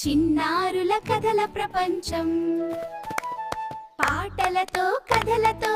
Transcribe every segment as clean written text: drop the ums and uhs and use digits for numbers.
చిన్నారుల కథల ప్రపంచం పాటలతో కథలతో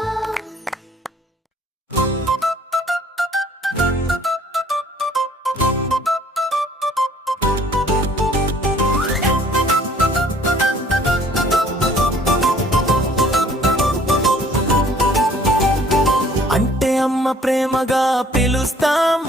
అంటే అమ్మ ప్రేమగా పిలుస్తాం,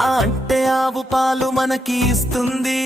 ఆ అంటే ఆవు పాలు మనకి ఇస్తుంది.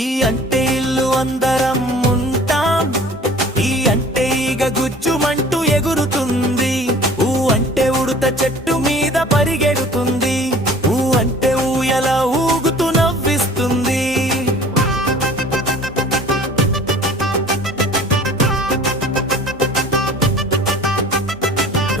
ఈ అంటే ఇల్లు అందరం ఉంటాం, ఈ అంటే ఈగ గుజ్జుమంటూ ఎగురుతుంది. ఊ అంటే ఉడుత చెట్టు మీద పరిగెడుతుంది, ఊ అంటే ఊయల ఊగుతూ నవ్విస్తుంది.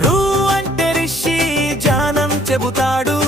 రు అంటే రిషి జానం చెబుతాడు,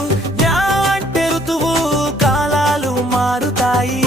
యా అంటే ఋతువు కాలాలు మారుతాయి.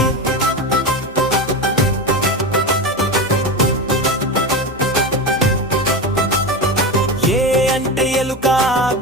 ఏ అంటే ఎలుక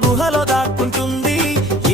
గుహలో దాక్కుంటుంది,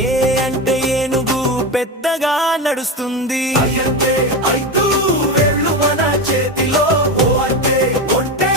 ఏ అంటే ఏనుగు పెద్దగా నడుస్తుంది. అంటే ఐదు వేళ్ళు మన చేతిలో, ఓ అంటే ఒంటే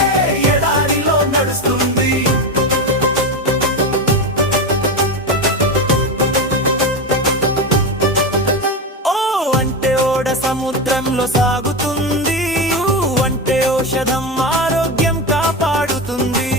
ఎడారిలో నడుస్తుంది. ఓ అంటే ఓడ సముద్రంలో సాగుతుంది, ఊ అంటే ఔషధం ఆరోగ్యం కాపాడుతుంది.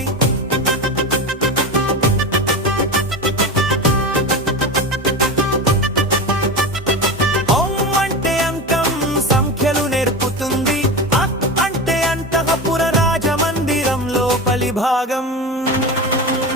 భాగం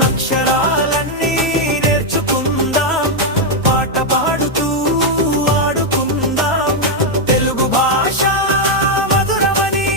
అక్షరాలన్నీ నేర్చుకుందాం, పాట పాడుతూ ఆడుకుందాం. తెలుగు భాష మధురమని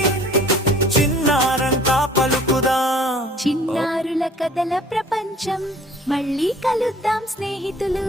చిన్నారంతా పలుకుదాం. చిన్నారుల కథల ప్రపంచం మళ్ళీ కలుద్దాం స్నేహితులు.